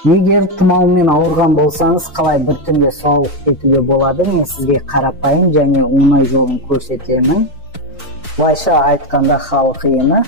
Егер тымау менен ауырган болсаңыз, калай бир түндө сауығып кетүүгө болады? Мен сизге карапайым жана оңой жолун көрсөтөмүн. Былайча айтканда халык эми,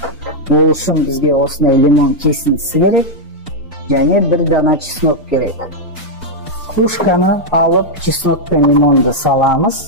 бул үчүн бизге осундай лимон кесintisi керек жана бир дана чеснок керек. Кружканы алып, чеснок менен лимонду саламыз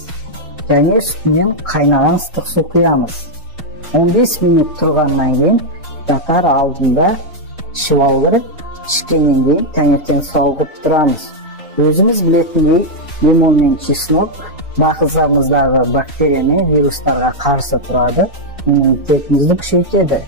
жана үстүнөн кайнаган ыстык суу куябыз. 15 минут тургандан кийин татар алдында ишип алуу керек. Пишкенден кийин таңертең согуп турамыз. Өзүңүз билетиндей, лимон менен чеснок багызыбыздагы бактерия менен вирустарга каршы турады, иммунитетибизди күчөйтөдү.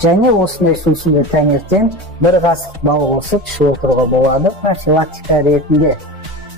Жана осундай суусунда таңертең бир касык бал косуп ишип отурууга болот, профилактика иретинде.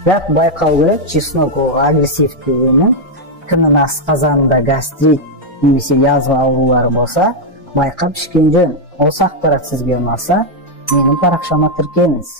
Бирок байкау керек, чеснок агрессивдүүлүгүнүн, кімнің асқазанында гастрит немесе язва аурулары болса, байқап ішкен жөн. Осы ақпарат сізге ұнаса, менің парақшама тіркеліңіз.